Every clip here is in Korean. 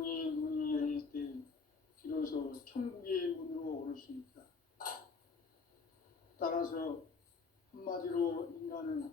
영성의 문이 열릴 때 비로소 천국의 문으로 오를 수 있다. 따라서 한마디로 인간은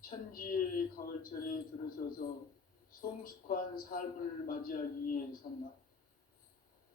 천지의 가을철에 들어서서 성숙한 삶을 맞이하기 위해 산다.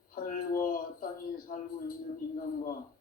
하늘과 땅에 살고 있는 인간과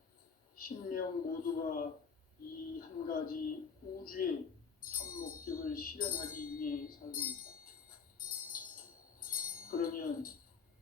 신명 모두가 이 한 가지 우주의 참 목적을 실현하기 위해 살고 있다. 그러면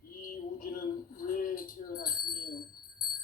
이 우주는 왜 태어났으며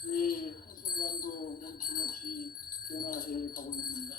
왜 한순간도 멈춤없이 변화해 가고 있는가?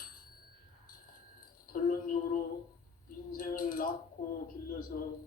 결론적으로 인생을 낳고 길러서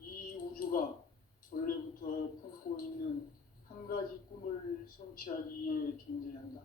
이 우주가 원래부터 품고 있는 한 가지 꿈을 성취하기 위해 존재한다.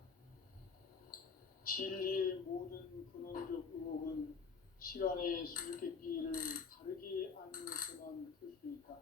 진리의 모든 근원적 의혹은 시간의 수수께끼를 바르게 알면서만 풀 수 있다.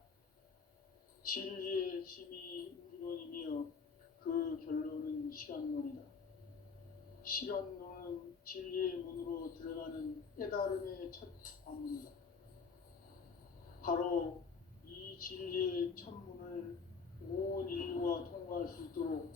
진리의 핵심이 우주론이며 그 결론은 시간론이다. 시간론은 진리의 문으로 들어가는 깨달음의 첫 관문이다. 바로 이 진리의 첫 문을 온 인류가 통과할 수 있도록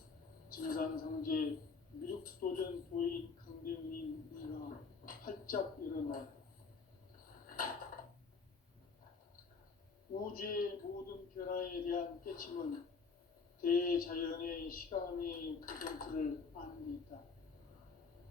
증산상제 미륵도전 도인 강대은인 네가 활짝 열어놓았다. 우주의 모든 변화에 대한 깨침은 대자연의 시간의 퍼센트를 아는 데 있다.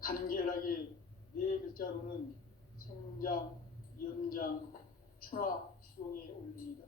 간결하게 네 글자로는 생장, 연장, 추락, 추동의 원리이다.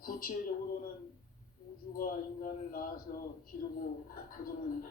구체적으로는 우주가 인간을 낳아서 기르고 거두는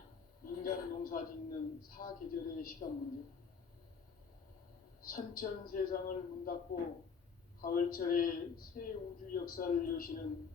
인간 농사 짓는 사계절의 시간 문제. 선천 세상을 문 닫고 가을철에 새 우주 역사를 여시는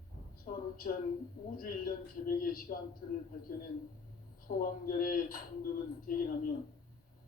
선우천 우주일년 개백의 시간틀을 밝혀낸 소강절의 감독은 대견하며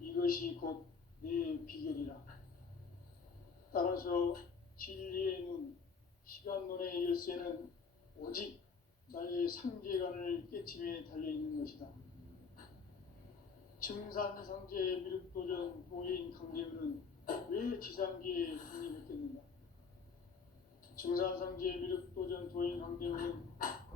이것이 곧 내 비결이라. 따라서 진리의 눈, 시간론의 열쇠는 오직 나의 상제관을 깨침에 달려있는 것이다. 증산상제 미륵도전 도인 강대은은 왜 지상계에 군림했겠는가? 증산상제 미륵도전 도인 강대은은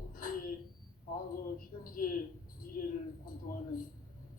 우주의 과거, 현재, 미래를 관통하는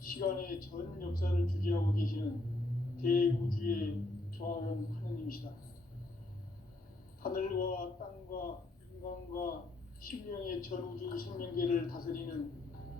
시간의 전 역사를 주재하고 계시는 대우주의 조화원 하느님이시다. 하늘과 땅과 인간과 신명의 전우주 생명계를 다스리는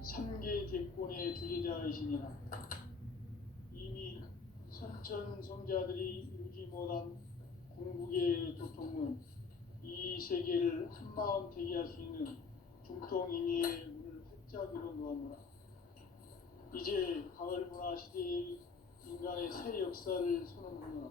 3계 대권의 주재자이시니라. 이미 선천성자들이 이루지 못한 궁극의 도통문, 이 세계를 한마음 되게 할 수 있는 중통인의의 문을 활짝 열어놓았노라. 이제 가을 문화 시대의 인간의 새 역사를 선언하노라.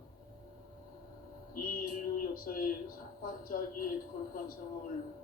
이 인류 역사의 석반짜기의 거룩한 성험을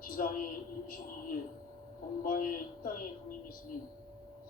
지상에 이루시기 위해 동방에 이 땅에 강림했으며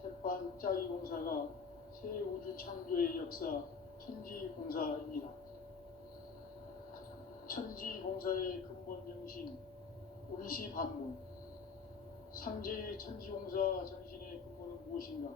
색반짜기 공사가 새 우주 창조의 역사 천지공사입니다. 천지공사의 근본 정신 운시반문. 상제의 천지공사 정신의 근본은 무엇인가?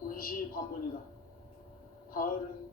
운시반문이다. 가을은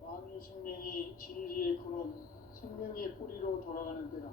만유 생명이 진리의 근원, 생명의 뿌리로 돌아가는 때다.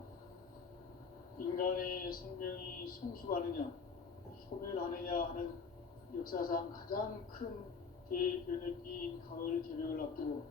인간의 생명이 성숙하느냐, 소멸하느냐 하는 역사상 가장 큰 대변혁기인 가을 개벽을 앞두고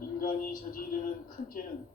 인간이 저지르는 큰 죄는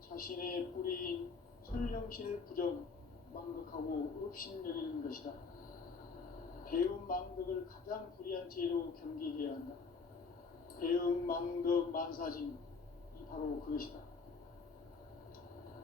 자신의 뿌리인 설령신을 부정, 망극하고 업신여기는 것이다. 배움 망덕을 가장 불의한 죄로 경계해야 한다. 배움 망덕 만사진이 바로 그것이다.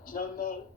지난날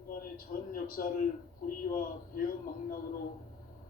인간의 전 역사를 불의와 배움 망락으로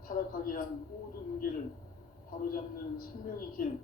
타락하게 한 모든 문제를 바로잡는 생명의 길,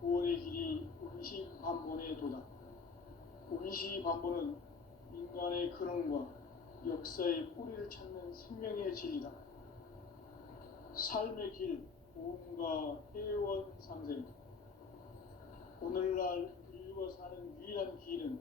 구원의 길이 운시반본의 도다. 운시반본은 인간의 근원과 역사의 뿌리를 찾는 생명의 진리다. 삶의 길, 보험과 회원 상생. 오늘날 인류가 사는 유일한 길은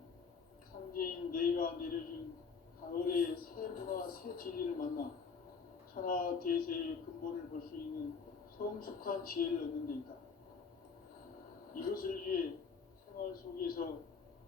상제인 내가 내려준 가을의 새 문화, 새 진리를 만나 천하 대세의 근본을 볼 수 있는 성숙한 지혜를 얻는 데 있다. 이것을 위해 생활 속에서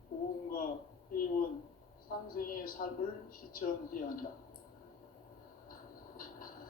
보험과 회원, 상생의 삶을 실천해야 한다.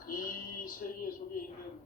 이 세계 속에 있는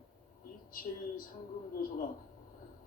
일체의 상금도서가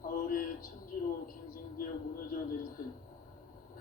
가을의 천지로 갱생되어 무너져 내릴 때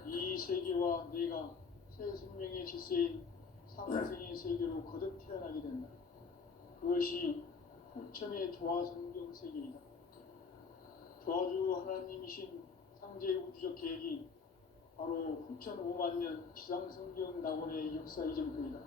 이 세계와 내가 새 생명의 질서인 상생의 세계로 거듭 태어나게 된다. 그것이 후천의 조화성경 세계이다. 조화주 하나님이신 상제 우주적 계획이 바로 후천 5만 년 지상성경 낙원의 역사 이전뿐이다.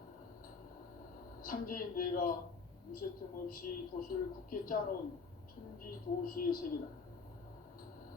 상제인 내가 무쇠틈 없이 돛을 굳게 짜놓은 천지 도수의 세계다.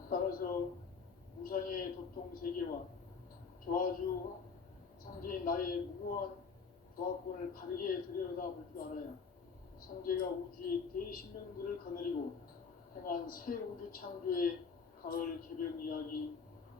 따라서 무상의 도통 세계와 조화주 상제인 나의 무고한 조합권을 바르게 들여다볼 줄 알아야 상제가 우주의 대신명들을 거느리고 행한 새 우주 창조의 가을 개벽 이야기,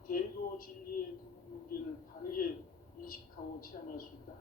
대도 진리의 문제를 바르게 인식하고 체험할 수 있다.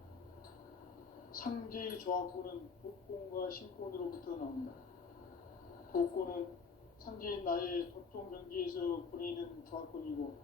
상제의 조합권은 독권과 신권으로부터 나온다. 독권은 상제인 나의 도통 경계에서 보내는 조합권이고,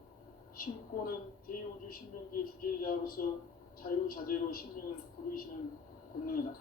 신권은 대우주 신명기의 주제자로서 자유자재로 신명을 부르시는 권능이다.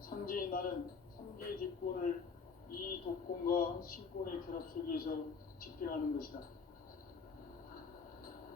상제인 나는 3개의 뒷권을 이 독권과 신권의 결합 속에서 집행하는 것이다.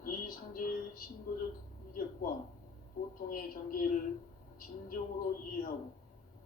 이 상제의 신도적 위력과 보통의 경계를 진정으로 이해하고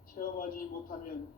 체험하지 못하면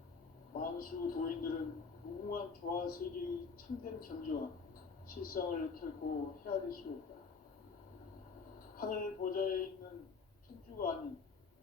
만수 도인들은 무궁한 조화 세계의 참된 경지와 실상을 결코 헤아릴 수 없다. 하늘 보좌에 있는 천주가 아닌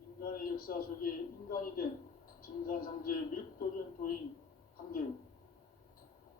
인간의 역사 속에 인간이 된 증산상제 밀도전 도인 강대우,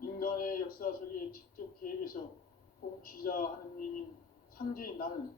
인간의 역사 속에 직접 개입해서 통치자 하느님인 상제인 나는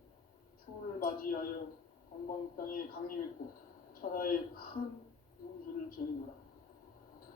추운을 맞이하여 동방 땅에 강림했고 천하의 큰 운수를 전해노라.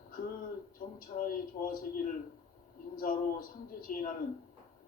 그 정천하의 조화 세계를 인사로 상제 제인하는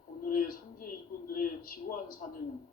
오늘의 상제 일꾼들의 지고한 사명은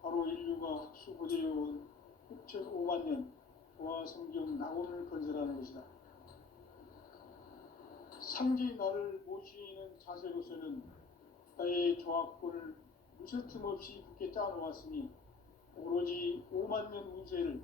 바로 인류가 학수고대해온 후천 5만 년 조화 성경 낙원을 건설하는 것이다. 상제인 나를 모시는 자세로서는 나의 조합권을 무쇠틈 없이 굳게 짜놓았으니 오로지 5만 년 운세를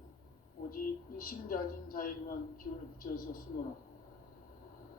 오직 일심자진 자에게만 기운을 붙여서 쓰노라.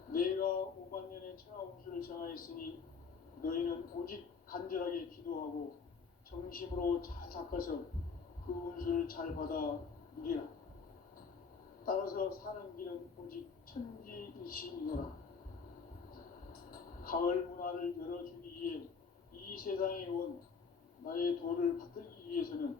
내가 5만 년의 천하 운수를 정하였으니 너희는 오직 간절하게 기도하고 정심으로 잘 닦아서 그 운수를 잘 받아 누리라. 따라서 사는 길은 오직 천지일심이노라. 가을 문화를 열어주기 위해 이 세상에 온 나의 도를 받들기 위해서는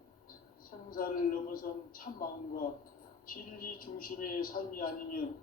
생사를 넘어선 참 마음과 진리 중심의 삶이 아니면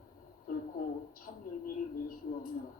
결코 참 열매를 낼 수 없노라.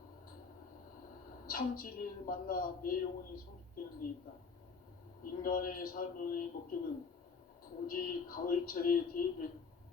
참 진리를 만나 내 영혼이 성숙되는 데 있다. 인간의 삶의 목적은 오직 가을철의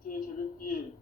대개벽기에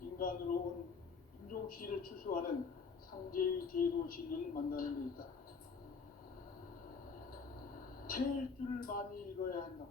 인간으로 온 인종씨를 추수하는 상제의 대도 진리를 만나는 데 있다. 태일주를 많이 읽어야 한다.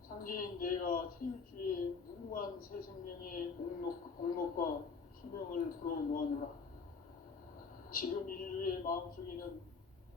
상제인 내가 태일주의 무궁한 새 생명의 목록과 수명을 풀어놓아노라. 지금 인류의 마음속에는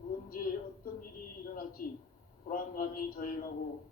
언제 어떤 일이 일어날지 불안감이 더해가고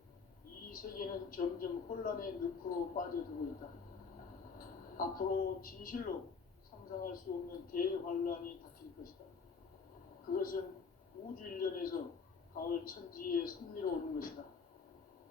이 세계는 점점 혼란의 늪으로 빠져들고 있다. 앞으로 진실로 상상할 수 없는 대환란이 닥칠 것이다. 그것은 우주 일련에서 가을 천지의 섭리로 오는 것이다.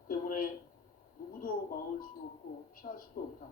때문에 누구도 막을 수 없고 피할 수도 없다.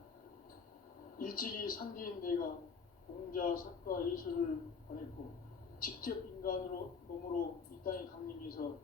일찍이 상제인 내가 공자, 석가, 예수를 보냈고 직접 인간으로 몸으로 이 땅에 강림해서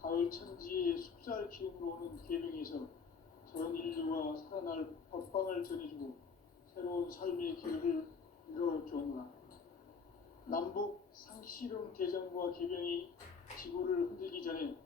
가을 천지의 숙살 기운으로 오는 계명에서 전 인류가 살아날 법방을 전해주고 새로운 삶의 기회를 이뤄주었노라. 남북 상시름 대전과 계명이 지구를 흔들기 전에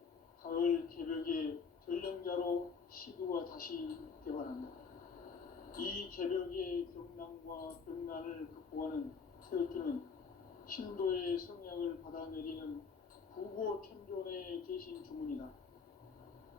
가을 개벽의 전령자로 시구가 다시 개발한다. 이 개벽의 경난과 병난을 극복하는 태울주는 신도의 성약을 받아내리는 부고천존의 대신 주문이다.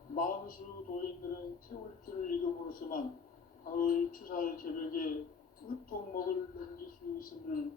만수 도인들은 태울주를 읽음으로써만 가을 추살 개벽에 의통목을 넘길 수 있음을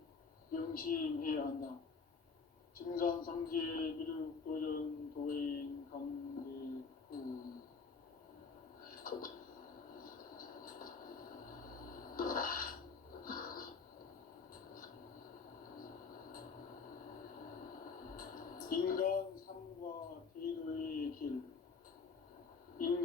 명심해야 한다. 증산상제 미륵도전 도인 강대훈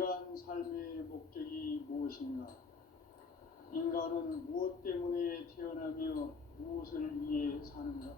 진정한 삶의 목적이 무엇인가? 인간은 무엇 때문에 태어나며 무엇을 위해 사는가?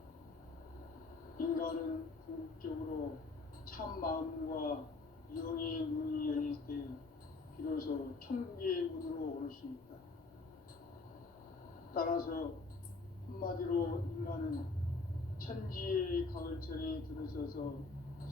인간은 궁극적으로 참 마음과 영의 문이 열릴 때 비로소 천국의 문으로 올 수 있다. 따라서 한마디로 인간은 천지의 가을철에 들어서서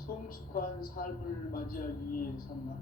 성숙한 삶을 맞이하기 위해 산다.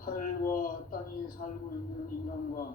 하늘과 땅에 살고 있는 인간과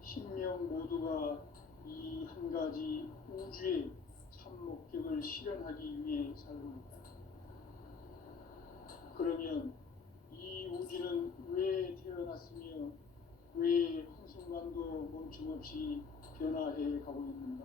신명 모두가 이 한 가지 우주의 참 목적을 실현하기 위해 살고 있다. 그러면 이 우주는 왜 태어났으며 왜 한순간도 멈춤없이 변화해 가고 있는가?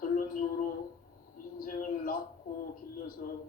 결론적으로 인생을 낳고 길러서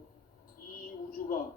이 우주가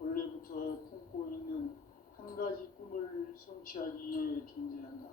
원래부터 품고 있는 한 가지 꿈을 성취하기 위해 존재한다.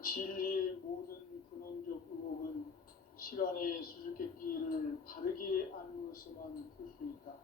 진리의 모든 근원적 의혹은 시간의 수수께끼를 바르게 알므로서만 풀 수 있다.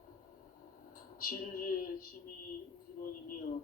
진리의 핵심이 우주론이며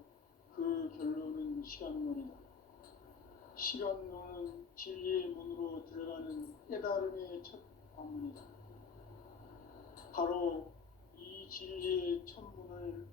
그 결론은 시간론이다. 시간론은 진리의 문으로 들어가는 깨달음의 첫 관문이다. 바로 이 진리의 첫 문을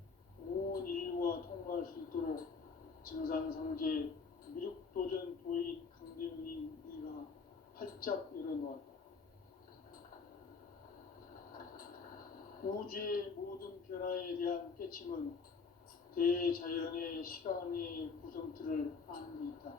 온 인류가 통과할 수 있도록 증산상제 미륵도전 도인 강대훈이 네가 활짝 열어놓았다. 우주의 모든 변화에 대한 깨침은 대자연의 시간의 구성틀을 아는 데 있다.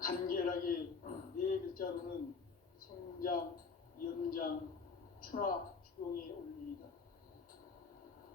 간결하게 네 글자로는 생장, 연장, 추나 추동의 원리이다.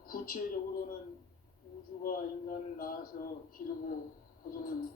구체적으로는 우주가 인간을 낳아서 기르고 거두는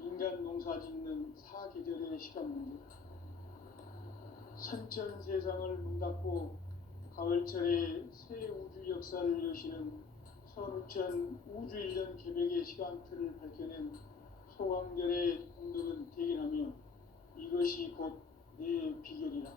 인간 농사 짓는 사계절의 시간 문제다. 선천 세상을 문 닫고 가을철에 새 우주 역사를 여시는 선우천 우주 1년 개벽의 시간틀을 밝혀낸 소강절의 공덕은 대견하며 이것이 곧 내 비결이다.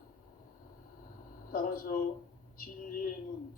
따라서 진리의 눈,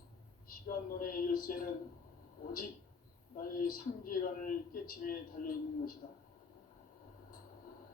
시간론의 열쇠는 오직 나의 상계관을 깨침에 달려있는 것이다.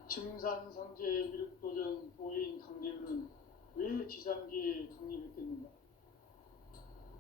증산상제의 미륵도전 도인 강대훈은 왜 지상계에 강림했겠는가?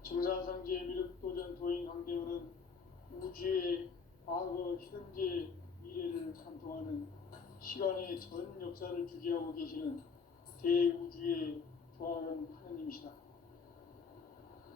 증산상제의 미륵도전 도인 강대훈은 우주의 과거, 현재, 미래를 관통하는 시간의 전 역사를 주재하고 계시는 대우주의 조화원 하느님이시다.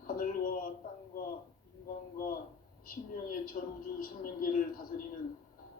하늘과 땅과 인간과 신명의 전우주 생명계를 다스리는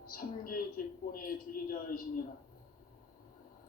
3개 대권의 주재자이시니라.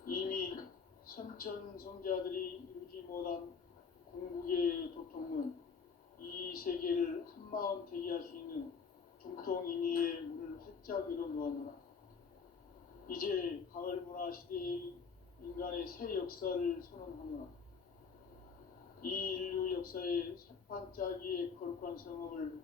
이미 선천성자들이 이루지 못한 궁극의 도통은 이 세계를 한마음 되게 할 수 있는 중통인의의 문을 활짝 열어놓았노라. 이제 가을 문화 시대의 인간의 새 역사를 선언하노라. 이 인류 역사의 새판짜기의 거룩한 성업을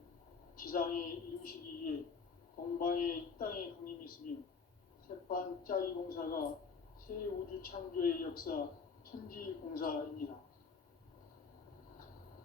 지상에 이루시기 위해 동방의 이 땅에 강림했으며 새판짜기 공사가 새 우주 창조의 역사 천지공사입니다.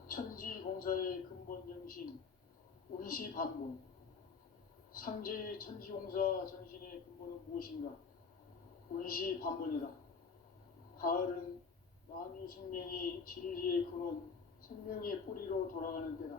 천지공사의 근본 정신 운시반본. 상제의 천지공사 정신의 근본은 무엇인가? 운시반본이다. 가을은 만유 생명이 진리의 근원, 생명의 뿌리로 돌아가는 때다.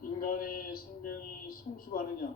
인간의 생명이 성숙하느냐,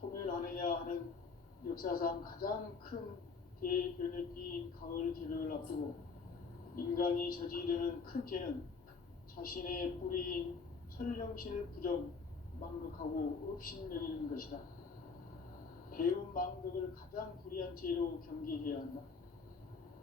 소멸하느냐 하는 역사상 가장 큰 대변혁기인 가을 개벽을 앞두고 인간이 저지르는 큰 죄는 자신의 뿌리인 설령신을 부정, 망극하고 업신여기는 것이다. 배움 망덕을 가장 불의한 죄로 경계해야 한다.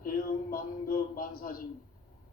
배움 망덕 만사진,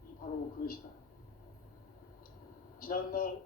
이 바로 그것이다. 지난날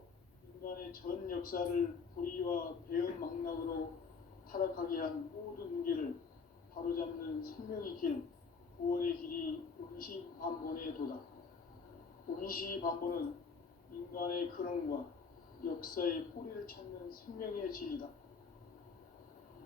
인간의 전 역사를 불의와 배움 망락으로 타락하게 한 모든 문제를 바로잡는 생명의 길, 구원의 길이 운시반본의 도다. 운시반본은 인간의 근원과 역사의 뿌리를 찾는 생명의 진리다.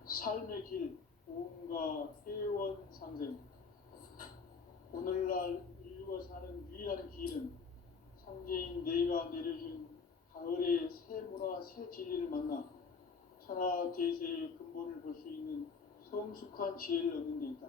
삶의 길, 보험과 회원 상생. 오늘날 인류가 사는 유일한 길은 상제인 내가 내려준 가을의 새 문화 새 진리를 만나 천하대세의 근본을 볼 수 있는 성숙한 지혜를 얻는 데 있다.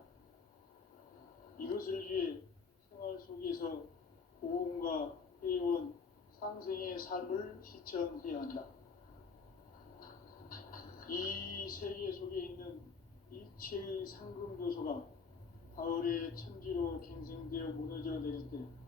이것을 위해 생활 속에서 고음과 회원, 상생의 삶을 실천해야 한다. 이 세계 속에 있는 일체의 상금도서가 가을의 천지로 갱생되어 무너져 내릴 때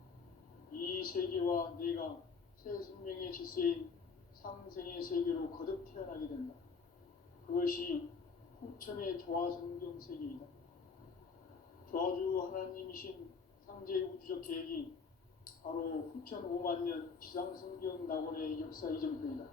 이 세계와 내가 새 생명의 질서인 상생의 세계로 거듭 태어나게 된다. 그것이 후천의 조화성경 세계이다. 조화주 하나님이신 상제 우주적 계획이 바로 후천 5만 년 지상성경 낙원의 역사 이전표이다.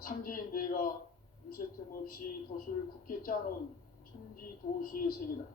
상제인 내가 유세 틈 없이 도수를 굳게 짜놓은 천지 도수의 세계다.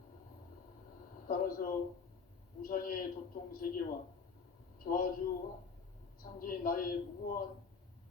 따라서 우상의 도통 세계와 조화주 상제인 나의 무고한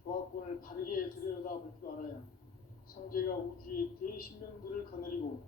조화권을 바르게 들여다볼 줄 알아야 상제가 우주의 대신명들을 거느리고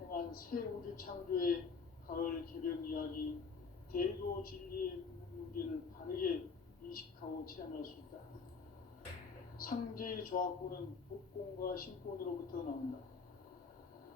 행한 새 우주 창조의 가을 개벽 이야기, 대도 진리의 문제를 바르게 인식하고 체험할 수 있다. 상제의 조화권은 복권과 신권으로부터 나온다.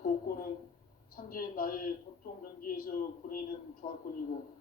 복권은 상제인 나의 도통 경계에서 부리는 조화권이고,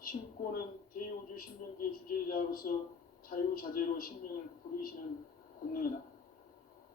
신권은 대우주 신명계의 주제자로서 자유자재로 신명을 부르시는 권능이다.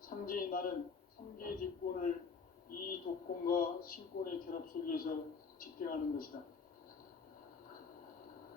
상제인 나는 3개의 뒷권을 이 독권과 신권의 결합 속에서 집행하는 것이다.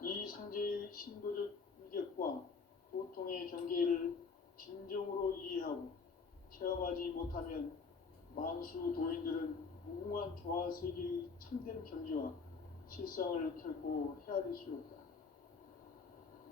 이 상제의 신도적 위격과 도통의 경계를 진정으로 이해하고 체험하지 못하면 만수 도인들은 무궁한 조화 세계의 참된 경지와 실상을 결코 헤아릴 수 없다.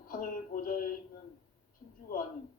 하늘 보좌에 있는 천주가 아닌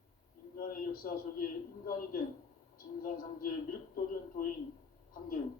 인간의 역사 속에 인간이 된 증산상제 미륵도전 도인 광대우,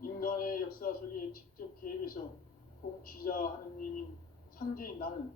인간의 역사 속에 직접 계획해서 통치자 하느님인 상제인 나는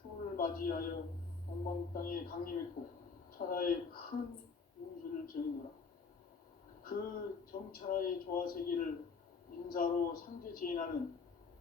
추운을 맞이하여 동방 땅에 강림했고 천하의 큰 운수를 정의노라. 그 정천하의 조화세계를 인사로 상제 제인하는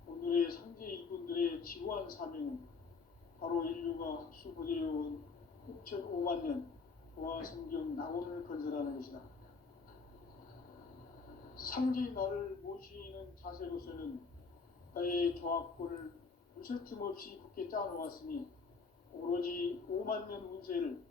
오늘의 상제 일꾼들의 지구한 사명은 바로 인류가 합수보되어온 6,5만 년 조화성경 낙원을 건설하는 것이다. 상제의 나를 모시는 자세로서는 나의 조합권을 무슨 틈 없이 굳게 짜놓았으니 오로지 5만 년 운세를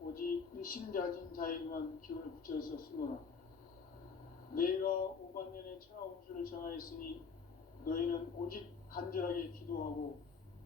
오직 일심자진 자에게만 기운을 붙여서 쓰노라. 내가 5만 년의 천하 운수를 정하였으니 너희는 오직 간절하게 기도하고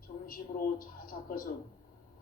정심으로 잘 닦아서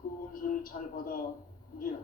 그 운수를 잘 받아 누리라.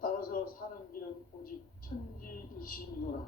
따라서 사는 길은 오직 천지일심이노라.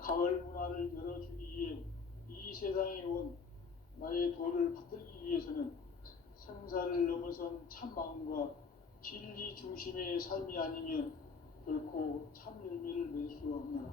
가을 문화를 열어주기 위해 이 세상에 온 나의 도를 받들기 위해서는 생사를 넘어선 참 마음과 진리 중심의 삶이 아니면 결코 참 열매를 맺을 수 없노라.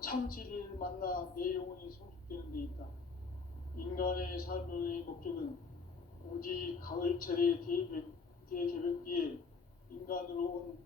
참 진리를 만나 내 영혼이 성숙되는 데 있다. 인간의 삶의 목적은 오직 가을철의 대개벽기에 인간으로 온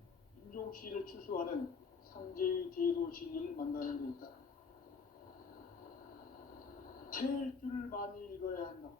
인종시를 추수하는 상제의 대도 진리를 만나는 데 있다. 태일주를 많이 읽어야 한다.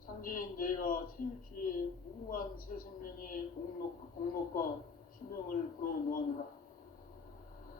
상제인 내가 태일주의 무궁한 새 생명의 목록과 수명을 불어놓아노라.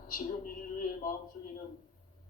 지금 인류의 마음속에는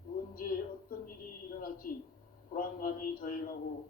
언제 어떤 일이 일어날지 불안감이 더해가고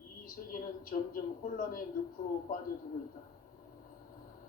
이 세계는 점점 혼란의 늪으로 빠져들고 있다.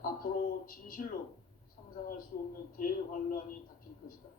앞으로 진실로 상상할 수 없는 대환란이 닥칠 것이다.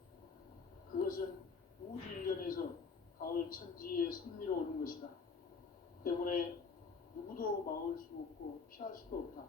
그것은 우주 일련에서 가을 천지의 섭리로 오는 것이다. 때문에 누구도 막을 수 없고 피할 수도 없다.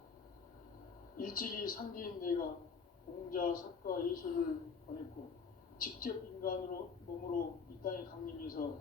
일찍이 상제인 내가 공자, 석가, 예수를 보냈고 직접 인간으로 몸으로 이 땅에 강림해서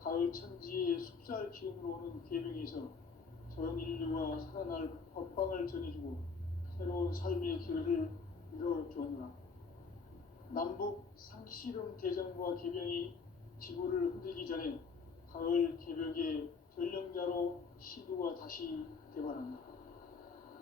가을 천지의 숲살 기운으로 오는 계명에서 전 인류가 살아날 법방을 전해주고 새로운 삶의 길을 열어주었노라. 남북 상씨름 대전과 계명이 지구를 흔들기 전에 가을 개벽의 전령자로 시두가 다시 개발한다.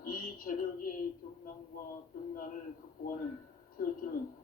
이 개벽의 경랑과 병난을 극복하는 태울주는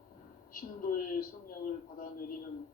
신도의 성령을 받아내리는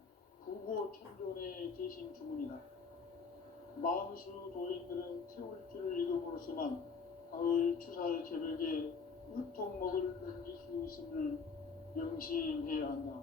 구고천존의 대신 주문이다. 만수 도인들은 태울주를 읽음으로써만 개벽에 우통목을 넘길 수 있음을 명심해야 한다.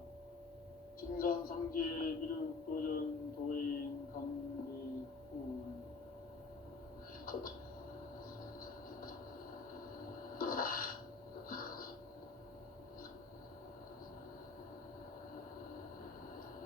증산상제 미륵도전 도인 강대훈.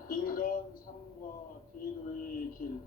인간 삶과 대도의 길.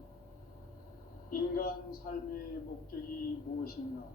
인간 삶의 목적이 무엇인가?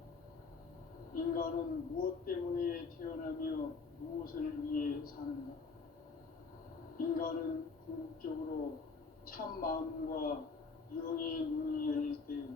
인간은 무엇 때문에 태어나며 무엇을 위해 사는가? 인간은 궁극적으로 참 마음과 영의 문이 열릴 때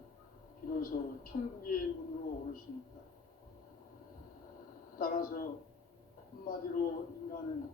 비로소 천국의 문으로 오를 수 있다. 따라서 한마디로 인간은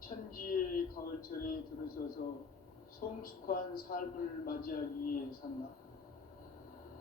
천지의 가을철에 들어서서 성숙한 삶을 맞이하기 위해 산다.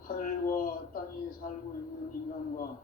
하늘과 땅에 살고 있는 인간과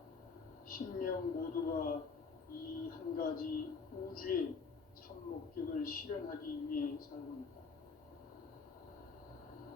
신명 모두가 이 한 가지 우주의 참 목적을 실현하기 위해 살고 있다.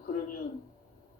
그러면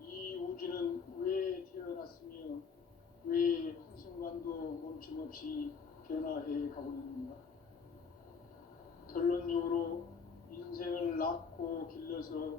이 우주는 왜 태어났으며 왜 한순간도 멈춤없이 변화해 가고 있는가? 결론적으로 인생을 낳고 길러서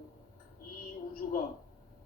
이 우주가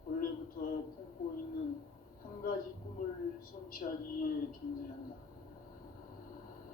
원래부터 품고 있는 한 가지 꿈을 성취하기 위해 존재한다.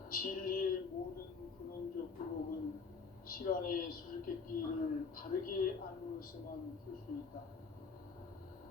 진리의 모든 근원적 방법은 시간의 수수께끼를 바르게 알므로서만 풀 수 있다.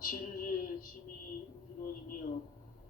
진리의 핵심이 우주론이며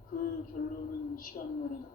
그 결론은 시간론이다.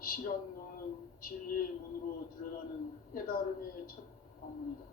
시간론은 진리의 문으로 들어가는 깨달음의 첫 관문이다.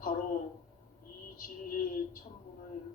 바로 이 진리의 첫 문을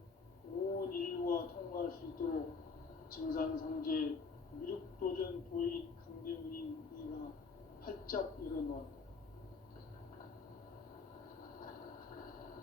온 인류가 통과할 수 있도록 증산상제 미륵도전 도인 강대훈인 이가 활짝 열어놓았다.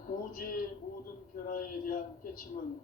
우주의 모든 변화에 대한 깨침은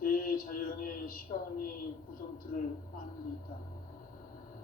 대자연의 시간의 구성틀을 아는 데 있다.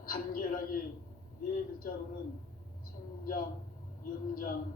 간결하게 네 글자로는 생장, 연장,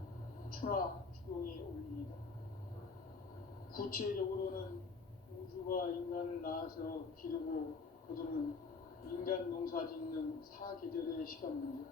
추락, 추동의 원리이다. 구체적으로는 우주가 인간을 낳아서 기르고 거두는 인간 농사 짓는 사계절의 시간 문제.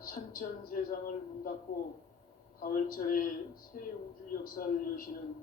선천 세상을 문 닫고 가을철에 새 우주 역사를 여시는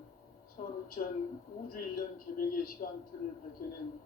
선우천 우주 1년 개벽의 시간틀을 밝혀낸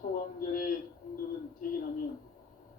소강절의 공덕은 대견하며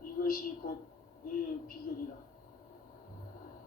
이것이 곧 내 비결이라.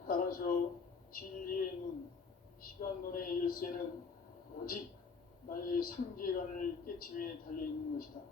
따라서 진리의 눈, 시간론의 열쇠는 오직 나의 상제관을 깨침에 달려있는 것이다.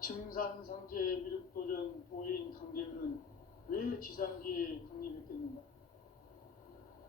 증산상제 미륵도전 도인 강대훈은 왜 지상기에 강림했겠는가?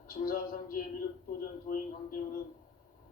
증산상제 미륵도전 도인 강대훈은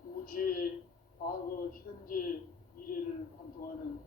우주의 과거, 현재, 미래를 관통하는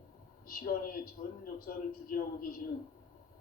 시간의 전 역사를 주재하고 계시는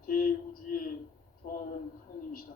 대우주의 조화원 하느님이시다.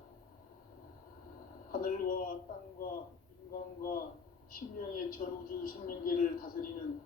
하늘과 땅과 인간과 신명의 전우주 생명계를 다스리는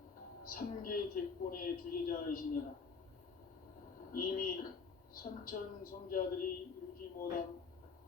3개 대권의 주제자이시니라. 이미 선천성자들이 이루지 못한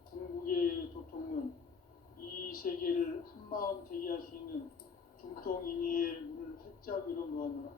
궁극의 도통은 이 세계를 한마음 되게 할 수 있는 중통인의의 문을 활짝 열어놓았노라.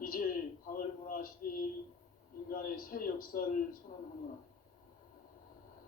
이제 가을문화 시대의 인간의 새 역사를 선언하노라.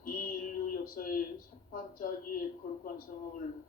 이 인류 역사의 새판짜기의 거룩한 성업을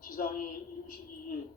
지상에 이루시기 위해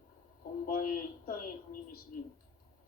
동방의 이 땅에 강림했으며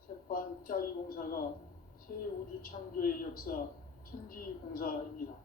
새판짜기 공사가 새 우주 창조의 역사 천지공사입니다.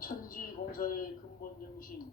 천지공사의 근본 정신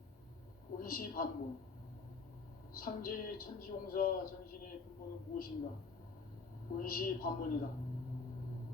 원시반본. 상제의 천지공사 정신의 근본은 무엇인가? 원시반본이다.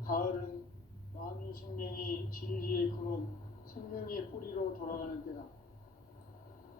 가을은 만유 생명이 진리의 근원, 생명의 뿌리로 돌아가는 때다.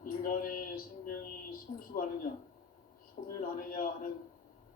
인간의 생명이 성숙하느냐, 소멸하느냐 하는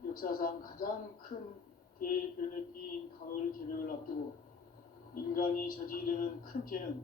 역사상 가장 큰 대변혁기인 가을 개벽을 앞두고 인간이 저지르는 큰 죄는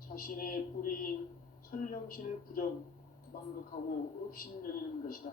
자신의 뿌리인 설령신을 부정, 망극하고 업신여기는 것이다.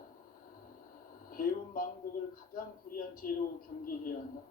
배움 망덕을 가장 불의한 죄로 경계해야 한다.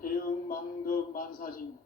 배움 망덕 만사진,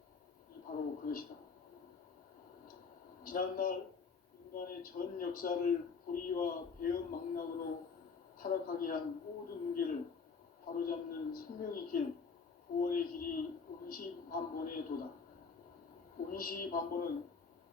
이 바로 그것이다. 지난날 인간의 전 역사를 불의와 배움 망락으로 타락하게 반본의 도다. 온시 반본은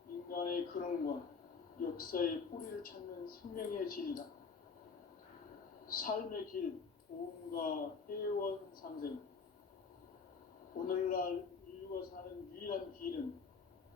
인간의 근원과 역사의 뿌리를 찾는 생명의 진리다. 삶의 길, 보험과 회원 상생. 오늘날 인류가 사는 유일한 길은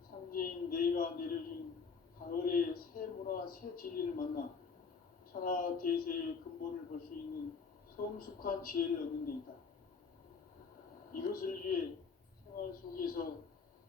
상제인 내가 내려준 가을의 새 문화, 새 진리를 만나 천하 대세의 근본을 볼 수 있는 성숙한 지혜를 얻는 데 있다. 이것을 위해 생활 속에서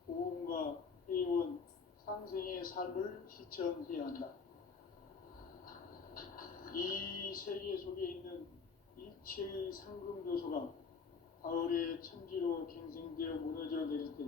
보험과 회원, 상생의 삶을 실천해야 한다. 이 세계 속에 있는 일체의 상금 요소가 가을의 천지로 갱생되어 무너져 내릴 때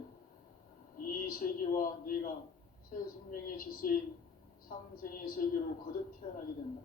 이 세계와 내가 새 생명의 질서인 상생의 세계로 거듭 태어나게 된다.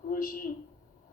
그것이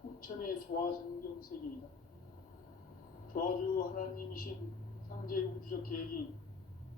후천의 조화성경 세계이다. 조화주 하나님이신 상제 우주적 계획이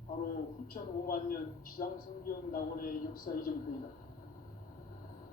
바로 후천 5만 년 지상성경 낙원의 역사 이전부이다.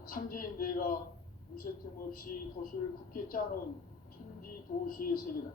상제인 내가 무쇠틈 없이 도수를 굳게 짜놓은 천지 도수의 세계다.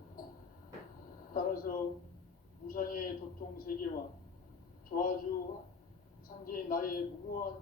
따라서 무상의 도통 세계와 조화주 상제인 나의 무모한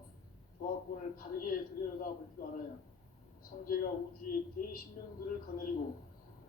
조합권을 바르게 들여다볼 줄 알아야 상제가 우주의 대신명들을 거느리고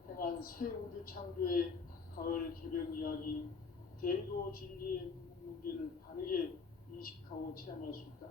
행한 새 우주 창조의 가을 개벽 이야기, 대도 진리의 문제를 바르게 인식하고 체험할 수 있다.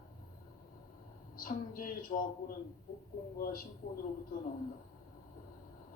상제의 조합권은 복권과 신권으로부터 나온다.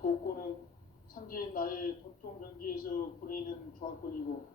복권은 상제인 나의 도통 변기에서 보내는 조합권이고,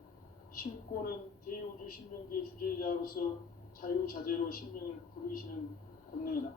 신권은 대우주 신명계의 주제자로서 자유자재로 신명을 부르시는 권능이다.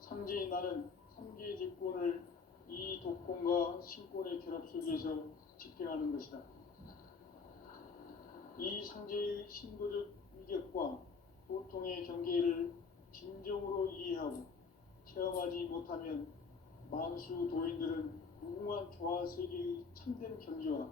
상제인 나는 삼계의 직권을 이 독권과 신권의 결합 속에서 집행하는 것이다. 이 상제의 신도적 위격과 보통의 경계를 진정으로 이해하고 체험하지 못하면 만수 도인들은 무궁한 조화세계의 참된 경지와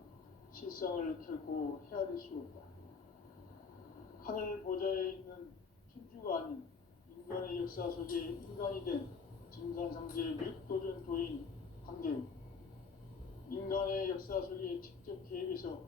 실상을 결코 헤아릴 수 없다. 하늘 보좌에 있는 천주가 아닌 인간의 역사 속에 인간이 된 증산상제 밀도전 도인 황대우, 인간의 역사 속에 직접 개입해서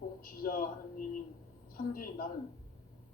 통치자 하느님인 상제인 나는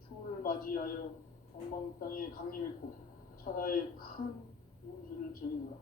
추운을 맞이하여 동방 땅에 강림했고 천하의 큰 운수를 정의노라.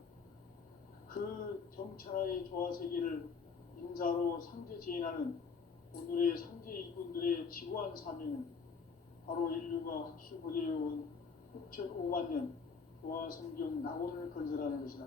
그 정천하의 조화세계를 인사로 상제 제인하는 오늘의 상제 이분들의 지구한 사명은 바로 인류가 학수고대해온 6,5만 년 조화성경 낙원을 건설하는 것이다.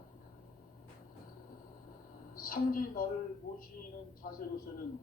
상제의 나를 모시는 자세로서는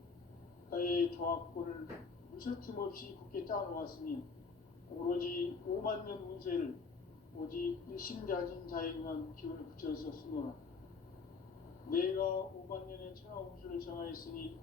나의 조합권을 무쇠틈 없이 굳게 짜놓았으니 오로지 5만 년 운세를 오직 일심자진 자에 응한 기운을 붙여서 쓰노라. 내가 5만 년의 천하 운수를 정하였으니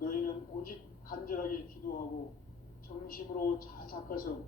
너희는 오직 간절하게 기도하고 정심으로 잘 닦아서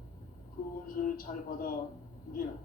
그 운수를 잘 받아 누리라.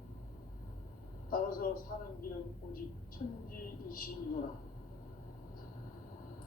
따라서 사는 길은 오직 천지일심이노라.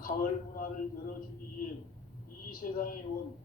가을 문화를 열어주기 위해 이 세상에 온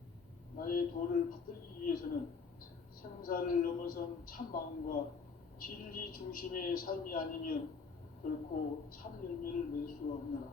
나의 도를 받들기 위해서는 생사를 넘어선 참 마음과 진리 중심의 삶이 아니면 결코 참 열매를 맺을 수가 없노라.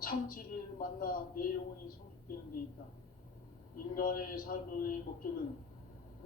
참 진리를 만나 내 영혼이 성숙되는 데 있다. 인간의 삶의 목적은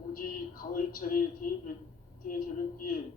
오직 가을철의 대개벽기에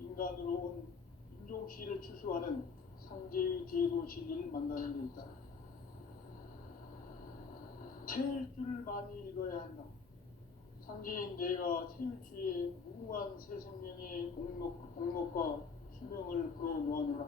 인간으로 온 인종시를 추수하는 상제의 제도 진리를 만나는 데 있다. 태일 줄을 많이 읽어야 한다. 상제인 내가 태일주의 무궁한 새 생명의 목록과 수명을 불어 모아노라.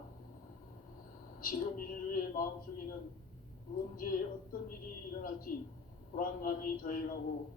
지금 인류의 마음속에는 언제 어떤 일이 일어날지 불안감이 더해가고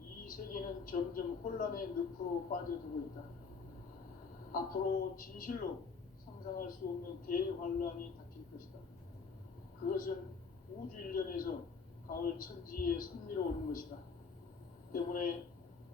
이 세계는 점점 혼란의 늪으로 빠져들고 있다. 앞으로 진실로 상상할 수 없는 대환란이 닥칠 것이다. 그것은 우주 일련에서 가을 천지의 섭리로 오는 것이다. 때문에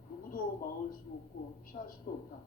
누구도 막을 수 없고 피할 수도 없다.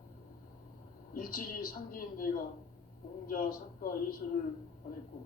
일찍이 상제인 내가 공자, 석가, 예수를 보냈고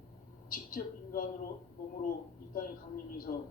직접 인간으로 몸으로 이 땅에 강림해서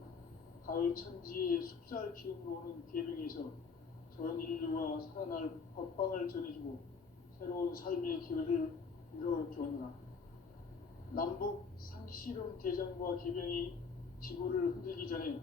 가을 천지의 숲살 기운으로 오는 계명에서 전 인류와 살아날 법방을 전해주고 새로운 삶의 기회를 이뤄주었노라. 남북 상씨름 대전과 계명이 지구를 흔들기 전에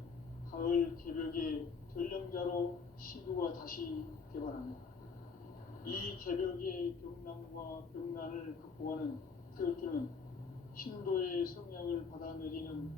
가을 개벽의 전령자로 시구가 다시 개발합니다. 이 개벽의 병난과 병난을 극복하는 태울주는 신도의 성령을 받아내리는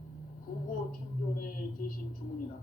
구고천존의 대신 주문이다.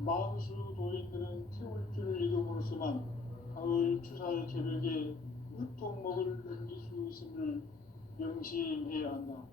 만수 도인들은 태울주를 이름으로서만 가을 추살 개벽에 으통먹을 넘길 수 있음을 명심해야 한다.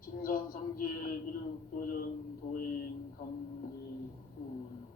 증산상제 미륵도전 도인 감대훈.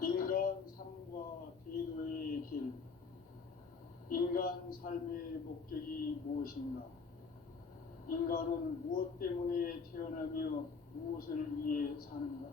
인간 삶과 대도의 길. 인간 삶의 목적이 무엇인가? 인간은 무엇 때문에 태어나며 무엇을 위해 사는가?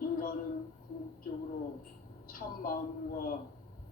인간은 궁극적으로 참 마음과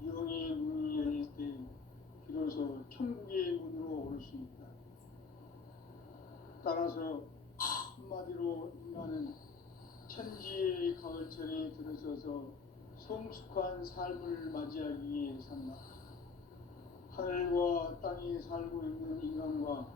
영의 문이 열릴 때 비로소 천국의 문으로 올 수 있다. 따라서 한마디로 인간은 천지의 가을철에 들어서서 성숙한 삶을 맞이하기 위해 산다. 하늘과 땅에 살고 있는 인간과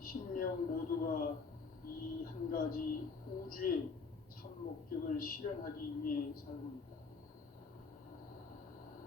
신명 모두가 이 한 가지 우주의 참 목적을 실현하기 위해 살고 있다.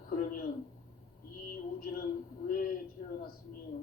그러면 이 우주는 왜 태어났으며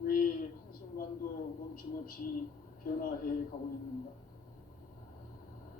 왜 한순간도 멈춤없이 변화해 가고 있는가?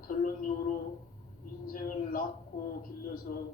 결론적으로 인생을 낳고 길러서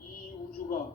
이 우주가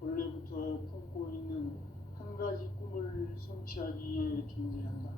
본래부터 품고 있는 한 가지 꿈을 성취하기 위해 존재한다.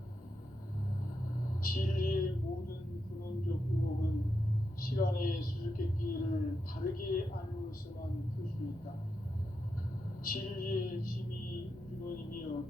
진리의 모든 근원적 의혹은 시간의 수수께끼를 바르게 알므로서만 풀 수 있다. 진리의 힘이 우주론이며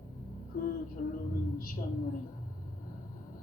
그 결론은 시간론이다.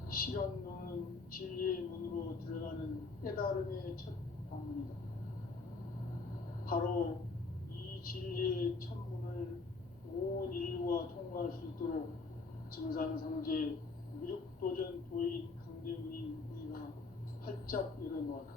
시간론은 진리의 문으로 들어가는 깨달음의 첫 방문이다. 바로 이 진리의 첫 문을 온 인류가 통과할 수 있도록 증산상제 미륵도전 도인 강대훈이 우리가 활짝 열어놓았다.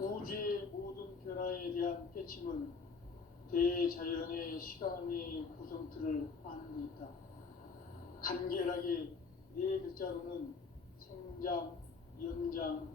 우주의 모든 변화에 대한 깨침은 대자연의 시간의 구성틀을 아는 데 있다. 간결하게 네 글자로는 생장, 연장,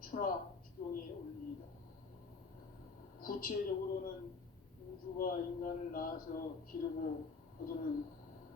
추락, 추경의 원리이다. 구체적으로는 우주가 인간을 낳아서 기르고 거두는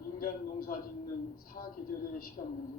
인간 농사 짓는 사계절의 시간 문제.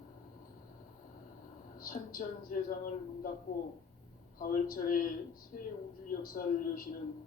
선천 세상을 문 닫고 가을철에 새 우주 역사를 여시는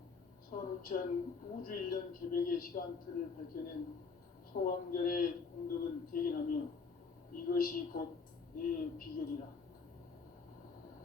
선우천 우주 1년 개벽의 시간틀을 밝혀낸 소강절의 공덕은 대견하며 이것이 곧 내 비결이라.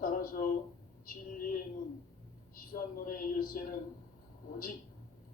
따라서 진리의 눈, 시간론의 열쇠는 오직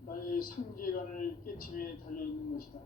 나의 상제관을 깨침에 달려있는 것이다.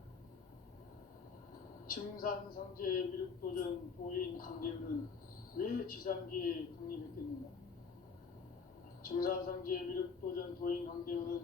증산상제 미륵도전 도인 강대훈은 왜 지상계에 강림했겠는가? 증산상제 미륵도전 도인 강대훈은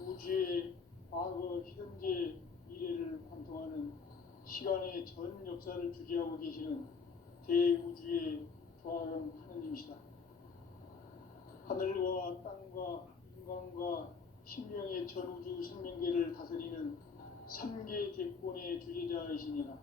우주의 과거, 현재, 미래를 관통하는 시간의 전 역사를 주재하고 계시는 대우주의 조화원 하느님이시다. 하늘과 땅과 인간과 신명의 전우주 생명계를 다스리는 3계 대권의 주재자이시니라.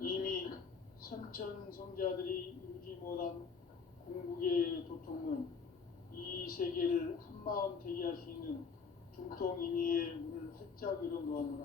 이미 선천성자들이 이루지 못한 궁극의 도통은 이 세계를 한마음 되게 할 수 있는 중통인의의 문을 활짝 열어놓았노라.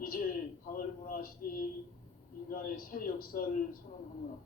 이제 가을 문화 시대의 인간의 새 역사를 선언하노라.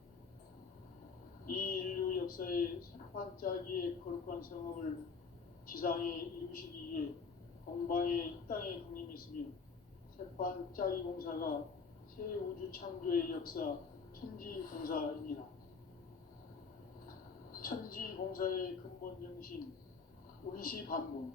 이 인류 역사의 새판짜기의 거룩한 성험을 지상에 이루시기 위해 동방에 이 땅에 강림했으며 새판짜기 공사가 새 우주 창조의 역사 천지공사입니다. 천지공사의 근본 정신 운시반본.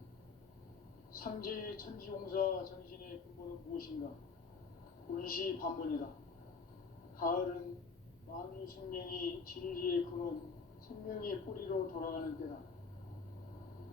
상제의 천지공사 정신의 근본은 무엇인가? 운시반본이다. 가을은 만유 생명이 진리의 근원, 생명의 뿌리로 돌아가는 때다.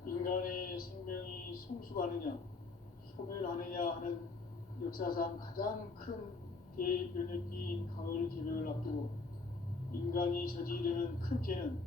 인간의 생명이 성숙하느냐, 소멸하느냐 하는 역사상 가장 큰 대변혁기인 가을 개벽을 앞두고 인간이 저지르는 큰 죄는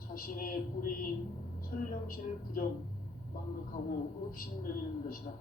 자신의 뿌리인 설령신을 부정, 망극하고 업신여기는 것이다.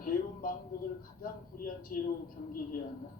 배음 망덕을 가장 불의한 죄로 경계해야 한다.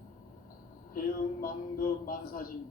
배음 망덕 만사진이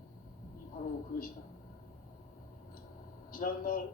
바로 그것이다. 지난날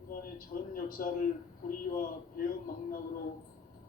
인간의 전 역사를 불의와 배음 망락으로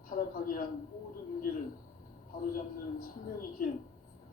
타락하게 한 모든 문제를 바로잡는 생명의 길,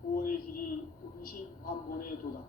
구원의 길이 운시반본의 도다.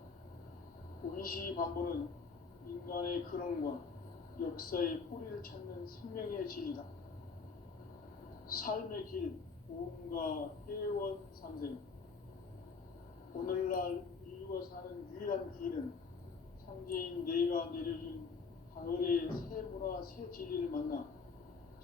운시반본은 인간의 근원과 역사의 뿌리를 찾는 생명의 진리다. 삶의 길, 보험과 회원 상생. 오늘날 인류가 사는 유일한 길은 상제인 내가 내려준 가을의 새 문화, 새 진리를 만나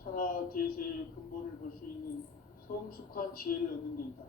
천하 대세의 근본을 볼 수 있는 성숙한 지혜를 얻는 데 있다.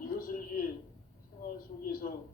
이것을 위해 생활 속에서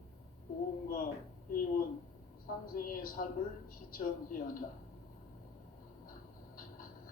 보험과 회원, 상생의 삶을 실천해야 한다.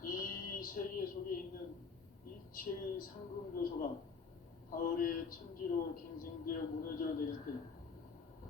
이 세계 속에 있는 일체의 상금 요소가 가을의 천지로 갱생되어 무너져 내릴 때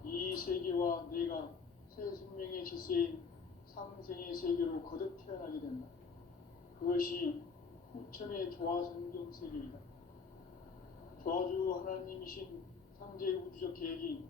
이 세계와 내가 새 생명의 질서인 상생의 세계로 거듭 태어나게 된다. 그것이 후천의 조화성경 세계이다. 조화주 하나님이신 상제 우주적 계획이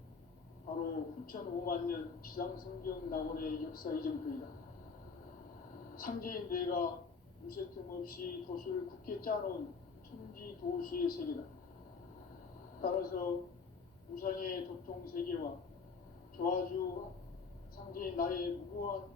바로 후천 5만 년 지상성경 낙원의 역사 이전표이다. 상제인 내가 무쇠틈 없이 도수를 굳게 짜놓은 천지 도수의 세계다. 따라서 우상의 도통 세계와 조화주 상제인 나의 무고한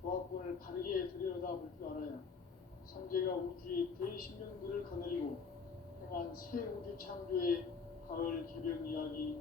조합권을 바르게 들여다볼 줄 알아야 상제가 우주의 대신령들을 거느리고 행한 새 우주 창조의 가을 개벽 이야기,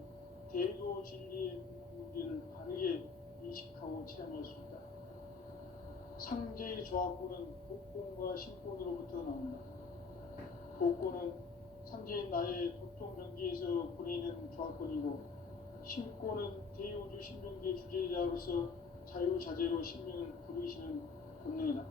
대도 진리의 문제를 바르게 인식하고 체험할 수 있다. 상제의 조합권은 복권과 신권으로부터 나온다. 복권은 상제인 나의 도통 명기에서 보내는 조합권이고, 신권은 대우주 신명기의 주제자로서 자유자재로 신명을 부르시는 본능이다.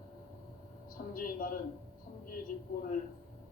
상제인 나는 3개의 뒷권을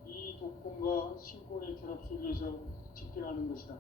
이 독권과 신권의 결합 속에서 집행하는 것이다.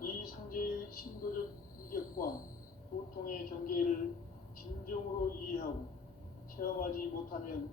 이 상제의 신도적 이격과 도통의 경계를 진정으로 이해하고 체험하지 못하면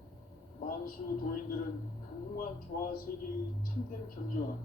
만수 도인들은 무궁한 조화세계의 참된 경지와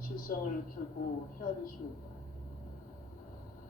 실상을 결코 헤아릴 수 없다.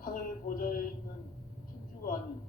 하늘 보좌에 있는 천주가 아닌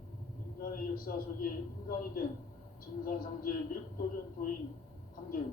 인간의 역사 속에 인간이 된 증산상제 밀도전 도인 강대우,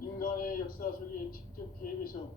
인간의 역사 속에 직접 개입해서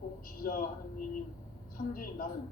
통치자 하느님인 상제인 나는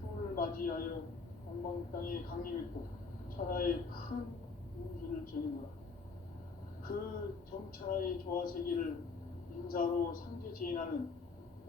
추운을 맞이하여 동방 땅에 강림했고 천하의 큰 운수를 정했노라. 그 정천하의 조화세계를 인사로 상제 제인하는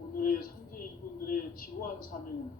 오늘의 상제 이군들의 지고한 사명은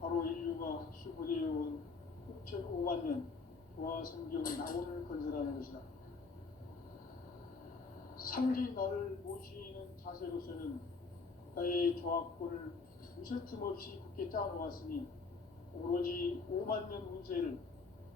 바로 인류가 학수고대해온 후천 5만 년 조화성경 낙원을 건설하는 것이다. 상제인 나를 모시는 자세로서는 나의 조합권을 무쇠틈 없이 굳게 짜놓았으니 오로지 5만 년 운세를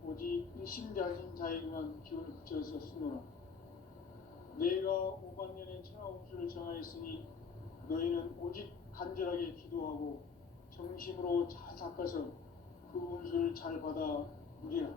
오직 일심자진 자에게만 기운을 붙여서 쓰노라. 내가 5만 년의 천하 운수를 정하였으니 너희는 오직 간절하게 기도하고 정심으로 잘 닦아서 그 운수를 잘 받아 누리라.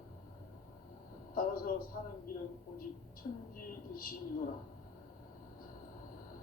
따라서 사는 길은 오직 천지일심이노라.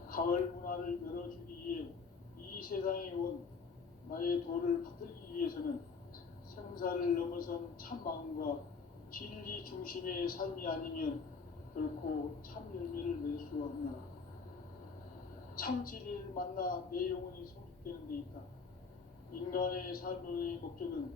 가을 문화를 열어주기 위해 이 세상에 온 나의 도를 받들기 위해서는 생사를 넘어선 참 마음과 진리 중심의 삶이 아니면 결코 참 열매를 낼 수 없노라. 참 진리를 만나 내 영혼이 성숙되는 데 있다. 인간의 삶의 목적은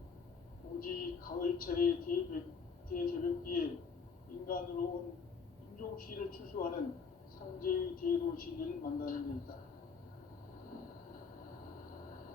오직 가을철의 대개벽기에 인간으로 온 인종씨를 추수하는 상제의 대도 진리를 만나는 데 있다.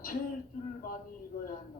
태일주를 많이 읽어야 한다.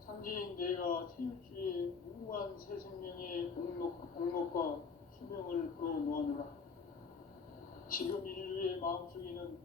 상제인 내가 태일주의 무궁한 새 생명의 공록과 수명을 불어놓아노라. 지금 인류의 마음속에는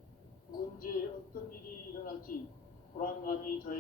언제 어떤 일이 일어날지 불안감이 더해